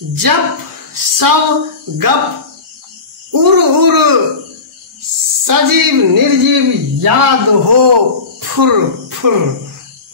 जप सव गप उर उर सजीव निर्जीव याद हो फुर फुर।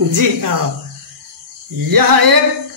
जी हाँ, यह एक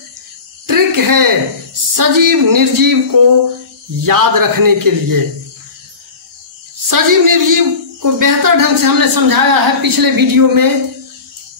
ट्रिक है सजीव निर्जीव को याद रखने के लिए। सजीव निर्जीव को बेहतर ढंग से हमने समझाया है पिछले वीडियो में।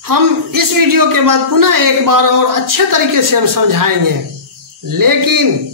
हम इस वीडियो के बाद पुनः एक बार और अच्छे तरीके से हम समझाएंगे, लेकिन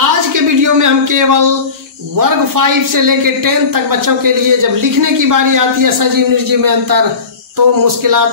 आज के वीडियो में हम केवल वर्ग 5 से लेकर 10 तक बच्चों के लिए जब लिखने की बारी आती है सजीव निर्जीव में अंतर, तो मुश्किलात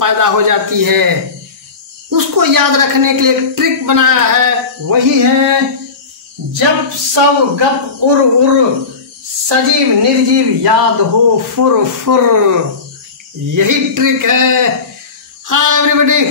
पैदा हो जाती है। उसको याद रखने के लिए एक ट्रिक बनाया है, वही है जब सब गप उर उर सजीव निर्जीव याद हो फुर फुर। यही ट्रिक है। हाँ एवरीबॉडी,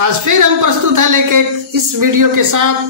आज फिर हम प्रस्तुत है लेके इस वीडियो के साथ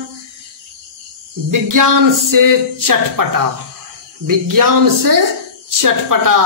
विज्ञान से चटपटा। विज्ञान से चटपटा,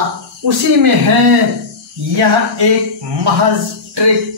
उसी में है यह एक महज ट्रिक,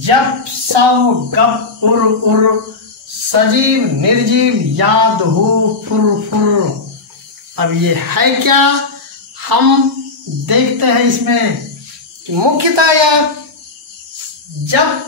जब सब गप उर उर सजीव निर्जीव याद हो फुर फुर। अब ये है क्या, हम देखते हैं इसमें। मुख्यतः यह जब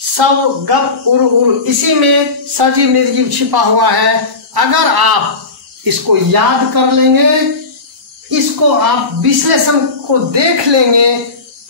सब गप उर उर, इसी में सजीव निर्जीव छिपा हुआ है। अगर आप इसको याद कर लेंगे, इसको आप विश्लेषण को देख लेंगे,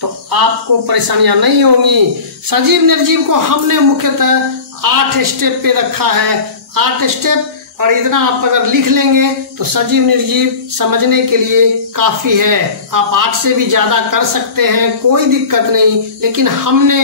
तो आपको परेशानियां नहीं होंगी। सजीव निर्जीव को हमने मुख्यतः 8 स्टेप पे रखा है, 8 स्टेप, और इतना आप अगर लिख लेंगे तो सजीव निर्जीव समझने के लिए काफी है। आप 8 से भी ज्यादा कर सकते हैं, कोई दिक्कत नहीं, लेकिन हमने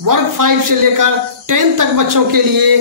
वर्ग 5 से लेकर 10 तक बच्चों के लिए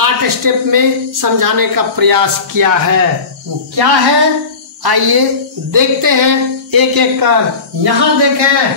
8 स्टेप में समझाने का प्रयास किया है। वो क्या है, आइए देखते हैं एक एक कर। यहाँ देखें,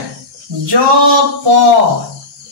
जो पो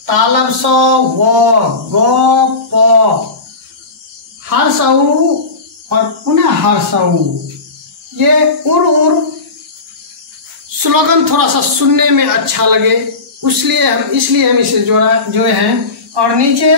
तालब सो वो गो पो हर्षऊ और पुनः हर्षऊ। ये उर उर स्लोगन थोड़ा सा सुनने में अच्छा लगे, इसलिए हम इसे जोड़े हैं। और नीचे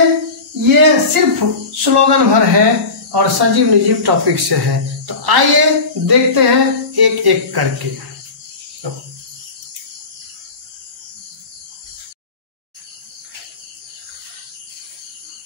ये सिर्फ स्लोगन भर है और सजीव निर्जीव टॉपिक से है। तो आइए देखते हैं एक एक करके।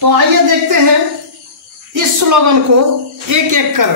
तो आइए देखते हैं इस स्लोगन को एक एक कर।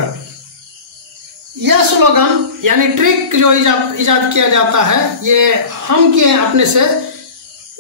यह स्लोगन यानी ट्रिक जो इजाद किया जाता है, ये हम किए अपने से।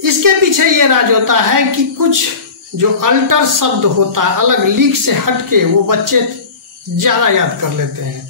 इसके पीछे ये राज होता है कि कुछ जो अल्टर शब्द होता है, अलग लीक से हटके, वो बच्चे ज्यादा याद कर लेते हैं,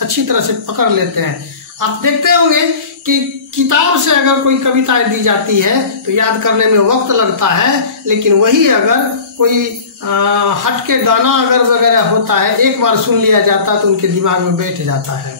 अच्छी तरह से पकड़ लेते हैं। आप देखते होंगे कि किताब से अगर कोई कविता दी जाती है तो याद करने में वक्त लगता है, लेकिन वही अगर कोई हटके गाना अगर वगैरह होता है, एक बार सुन लिया जाता तो उनके दिमाग में बैठ जाता है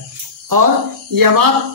और यह बात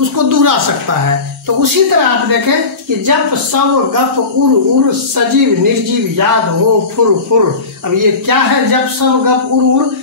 उसको दोहरा सकता है। तो उसी तरह आप देखें कि जब सब गप उर उर सजीव निर्जीव याद हो फुर फुर। अब ये क्या है जब सब गप उर उर,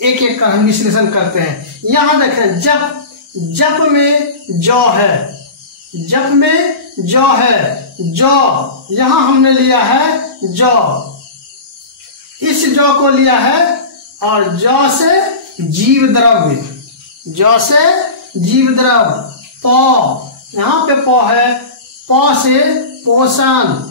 एक एक का हम विश्लेषण करते हैं। यहाँ देखें, जप में जौ है, जप में जौ है, जौ यहाँ हमने लिया है जौ, इस जौ को लिया है और जौ से जीव द्रव्य, जौ से जीव द्रव्य। पौ, यहाँ पे पौ है, पौ से पोषण।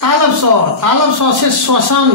तालब सौ से श्वसन।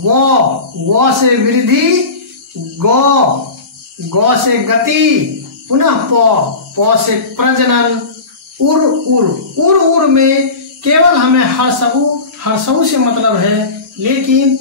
गौ से वृद्धि, गौ से गति, पुनः पौ से प्रजनन। उर में केवल हमें हर्षऊ से मतलब है, लेकिन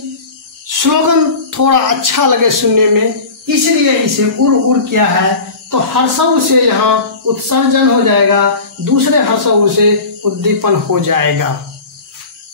स्लोगन थोड़ा अच्छा लगे सुनने में, इसलिए इसे उर किया है। तो हर्षऊ से यहाँ उत्सर्जन हो जाएगा, दूसरे हर्षऊ से उद्दीपन हो जाएगा।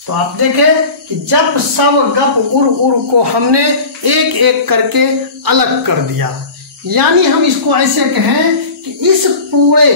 तो आप देखें कि जब सब गप उर को हमने एक एक करके अलग कर दिया। यानी हम इसको ऐसे कहें कि इस पूरे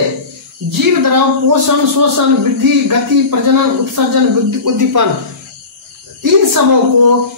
जीव द्रव, पोषण, शोषण, वृद्धि, गति, प्रजनन, उत्सर्जन, उद्दीपन, इन सबों को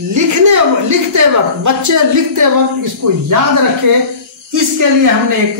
लिखते वक्त, बच्चे लिखते वक्त इसको याद रखे, इसके लिए हमने एक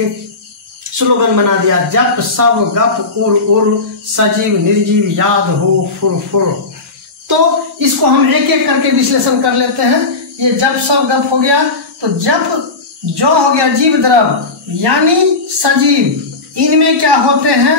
स्लोगन बना दिया, जप सब गप उर उर सजीव निर्जीव याद हो फुर फुर। तो इसको हम एक एक करके विश्लेषण कर लेते हैं। ये जब सब गप हो गया, तो जब जो हो गया जीव द्रव यानी सजीव, इनमें क्या होते हैं,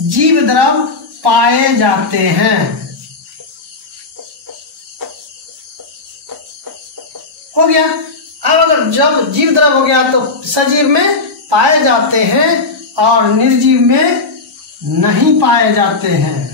जीव द्रव पाए जाते हैं। हो गया। अब अगर जब जीव द्रव हो गया तो सजीव में पाए जाते हैं और निर्जीव में नहीं पाए जाते हैं।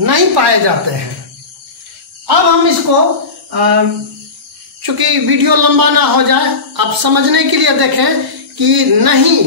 नहीं पाए जाते हैं। अब हम इसको चूंकि वीडियो लंबा ना हो जाए, आप समझने के लिए देखें कि नहीं,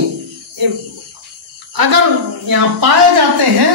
अगर यहाँ पाए जाते हैं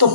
तो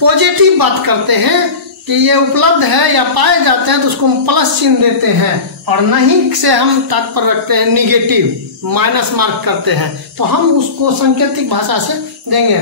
पॉजिटिव बात करते हैं कि ये उपलब्ध है या पाए जाते हैं, तो उसको हम प्लस चिन्ह देते हैं, और नहीं से हम तात्पर्य रखते हैं निगेटिव, माइनस मार्क करते हैं, तो हम उसको सांकेतिक भाषा से देंगे।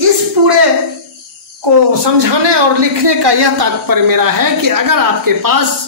इस पूरे को समझाने और लिखने का यह तात्पर्य मेरा है कि अगर आपके पास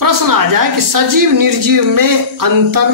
प्रश्न आ जाए कि सजीव निर्जीव में अंतर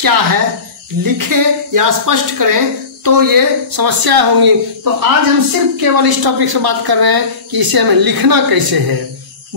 क्या है, लिखें या स्पष्ट करें, तो ये समस्या होंगी। तो आज हम सिर्फ केवल इस टॉपिक से बात कर रहे हैं कि इसे हमें लिखना कैसे है,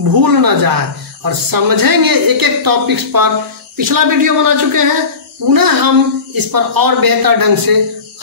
भूल ना जाए, और समझेंगे एक एक टॉपिक्स पर। पिछला वीडियो बना चुके हैं, पुनः हम इस पर और बेहतर ढंग से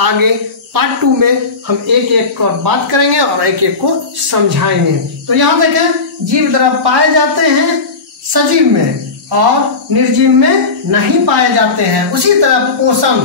आगे पार्ट 2 में हम एक एक को बात करेंगे और एक एक को समझाएंगे। तो यहाँ देखें, जीव द्रव पाए जाते हैं सजीव में और निर्जीव में नहीं पाए जाते हैं। उसी तरह पोषण,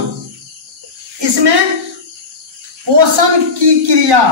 इसमें पोषण की क्रिया,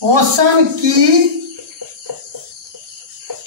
पोषण की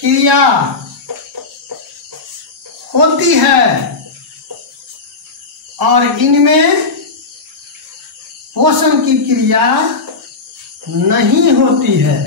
क्रिया होती है और इनमें पोषण की क्रिया नहीं होती है।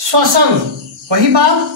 श्वसन, वही बात,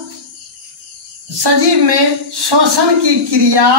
सजीव में श्वसन की क्रिया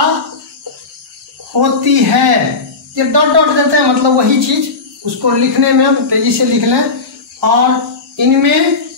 होती है। ये डॉट डॉट देते हैं, मतलब वही चीज, उसको लिखने में हम तेजी से लिख लें। और इनमें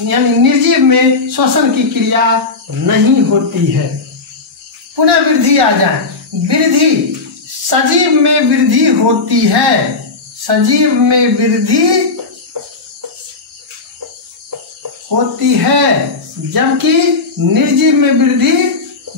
यानी निर्जीव में श्वसन की क्रिया नहीं होती है। पुनः वृद्धि आ जाए, वृद्धि, सजीव में वृद्धि होती है, सजीव में वृद्धि होती है, जबकि निर्जीव में वृद्धि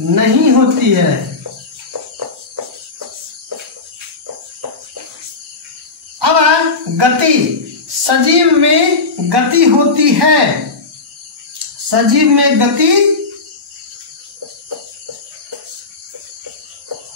नहीं होती है। अब गति, सजीव में गति होती है, सजीव में गति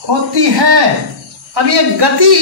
होती है। अब ये गति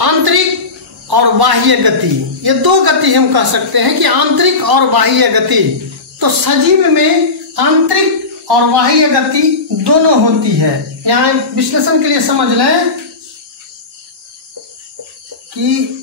आंतरिक और बाह्य गति, ये दो गति हम कह सकते हैं कि आंतरिक और बाह्य गति। तो सजीव में आंतरिक और बाह्य गति दोनों होती है। यहाँ विश्लेषण के लिए समझ लें कि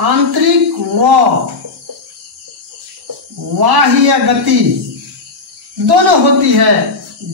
आंतरिक व बाह्य गति दोनों होती है,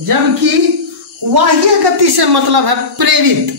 जबकि बाह्य गति से मतलब है प्रेरित।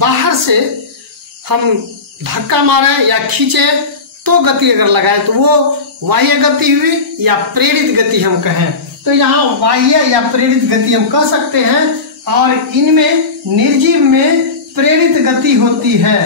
बाहर से हम धक्का मारे या खींचे तो गति अगर लगाए तो वो बाह्य गति हुई, या प्रेरित गति हम कहें तो यहाँ बाह्य या प्रेरित गति हम कह सकते हैं। और इनमें निर्जीव में प्रेरित गति होती है।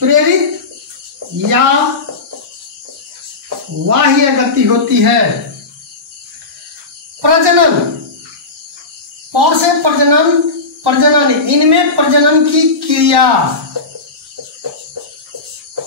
प्रेरित या बाह्य गति होती है। प्रजनन, पौ से प्रजनन, प्रजनन, इनमें प्रजनन की क्रिया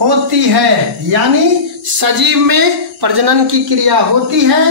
होती है, यानी सजीव में प्रजनन की क्रिया होती है,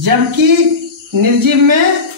जबकि निर्जीव में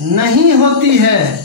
नहीं होती है।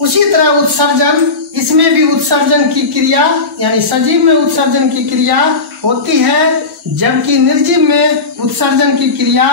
उसी तरह उत्सर्जन, इसमें भी उत्सर्जन की क्रिया, यानी सजीव में उत्सर्जन की क्रिया होती है, जबकि निर्जीव में उत्सर्जन की क्रिया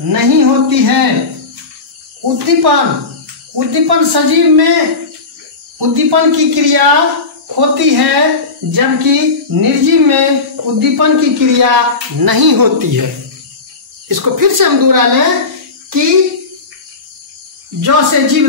नहीं होती है। उद्दीपन, उद्दीपन, सजीव में उद्दीपन की क्रिया होती है, जबकि निर्जीव में उद्दीपन की क्रिया नहीं होती है। इसको फिर से हम दोहरा लें कि जौ से जीव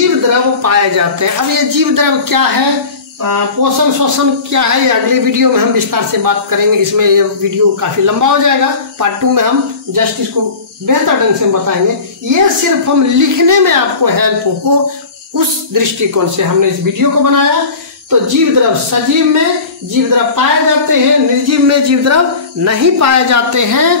द्रव पाए जाते हैं। अब ये जीव द्रव क्या है, पोषण शोषण क्या है, ये अगले वीडियो में हम विस्तार से बात करेंगे। इसमें ये वीडियो काफी लंबा हो जाएगा, पार्ट 2 में हम जस्ट इसको बेहतर ढंग से बताएंगे। ये सिर्फ हम लिखने में आपको हेल्प हो, उस दृष्टिकोण से हमने इस वीडियो को बनाया। तो जीव द्रव सजीव में जीव द्रव पाए जाते हैं, निर्जीव में जीव द्रव नहीं पाए जाते हैं।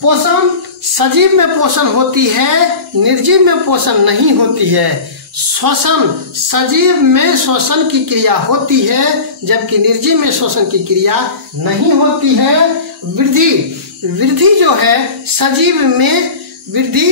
पोषण सजीव में पोषण होती है, निर्जीव में पोषण नहीं होती है। श्वसन सजीव में श्वसन की क्रिया होती है, जबकि निर्जीव में श्वसन की क्रिया नहीं होती है। वृद्धि जो है सजीव में वृद्धि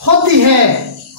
होती है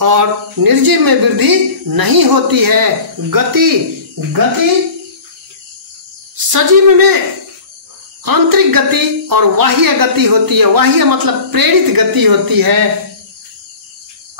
और निर्जीव में वृद्धि नहीं होती है। गति सजीव में आंतरिक गति और बाह्य गति होती है। बाह्य मतलब प्रेरित गति होती है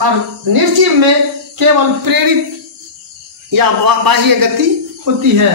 और निर्जीव में केवल प्रेरित या बाह्य गति होती है।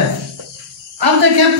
अब देखें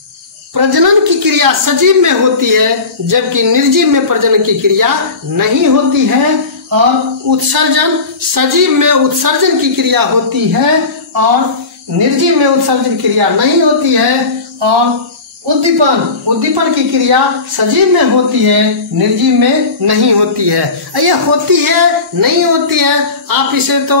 प्रजनन की क्रिया सजीव में होती है, जबकि निर्जीव में प्रजनन की क्रिया नहीं होती है। और उत्सर्जन सजीव में उत्सर्जन की क्रिया होती है और निर्जीव में उत्सर्जन क्रिया नहीं होती है। और उद्दीपन की क्रिया सजीव में होती है, निर्जीव में नहीं होती है। ये होती है नहीं होती है, आप इसे तो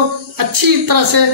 अच्छी तरह से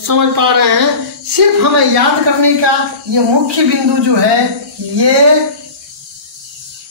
समझ पा रहे हैं। सिर्फ हमें याद करने का ये मुख्य बिंदु जो है, ये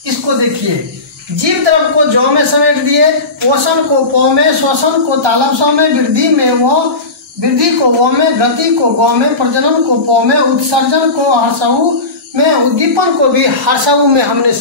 इसको देखिए। जीव द्रव को जौ में समेट दिए, पोषण को पौ में, श्वसन को तालवसौ में, वृद्धि को वो में, गति को गौ में, प्रजनन को पौ में, उत्सर्जन को हर्षऊ में, उद्दीपन को भी हर्षऊ में हमने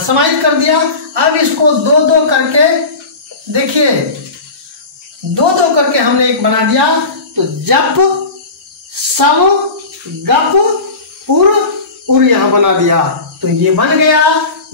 समाहित कर दिया। अब इसको दो दो करके देखिए, दो दो करके हमने एक बना दिया। तो जप सव गप उर यहां बना दिया, तो ये बन गया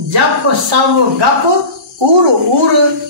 जप सव गप उर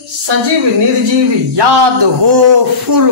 सजीव निर्जीव याद हो फुर।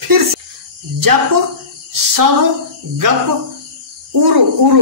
फिर जप सव गप उर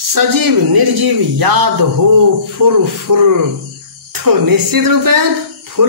सजीव निर्जीव याद हो फुर। तो निश्चित रूप में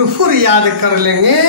फुर याद कर लेंगे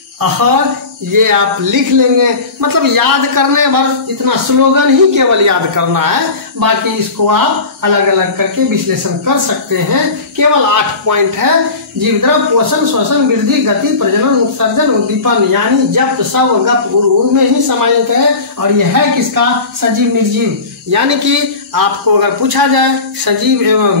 और ये आप लिख लेंगे। मतलब याद करने भर इतना स्लोगन ही केवल याद करना है, बाकी इसको आप अलग अलग करके विश्लेषण कर सकते हैं। केवल 8 पॉइंट है। जीव द्रव पोषण श्वसन वृद्धि गति प्रजनन उत्सर्जन उद्दीपन, यानी जप सव गप उर में ही समाहित है। और यह है किसका, सजीव निर्जीव। यानी कि आपको अगर पूछा जाए सजीव एवं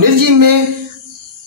निर्जीव में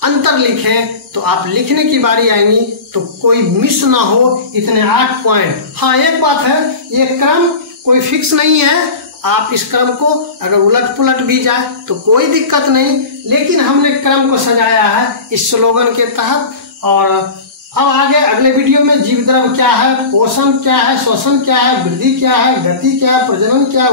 अंतर लिखें, तो आप लिखने की बारी आएंगी तो कोई मिस ना हो, इतने 8 पॉइंट। हाँ, एक बात है, ये क्रम कोई फिक्स नहीं है। आप इस क्रम को अगर उलट पुलट भी जाए तो कोई दिक्कत नहीं, लेकिन हमने क्रम को सजाया है इस स्लोगन के तहत। और अब आगे अगले वीडियो में जीव द्रव क्या है, पोषण क्या है, श्वसन क्या है, वृद्धि क्या है, गति क्या है, प्रजनन क्या है,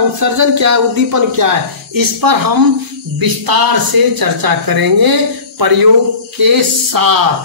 उत्सर्जन क्या है, उद्दीपन क्या है, इस पर हम विस्तार से चर्चा करेंगे प्रयोग के साथ।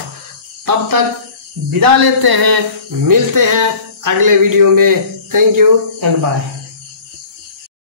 तब तक विदा लेते हैं, मिलते हैं अगले वीडियो में। Thank you and bye.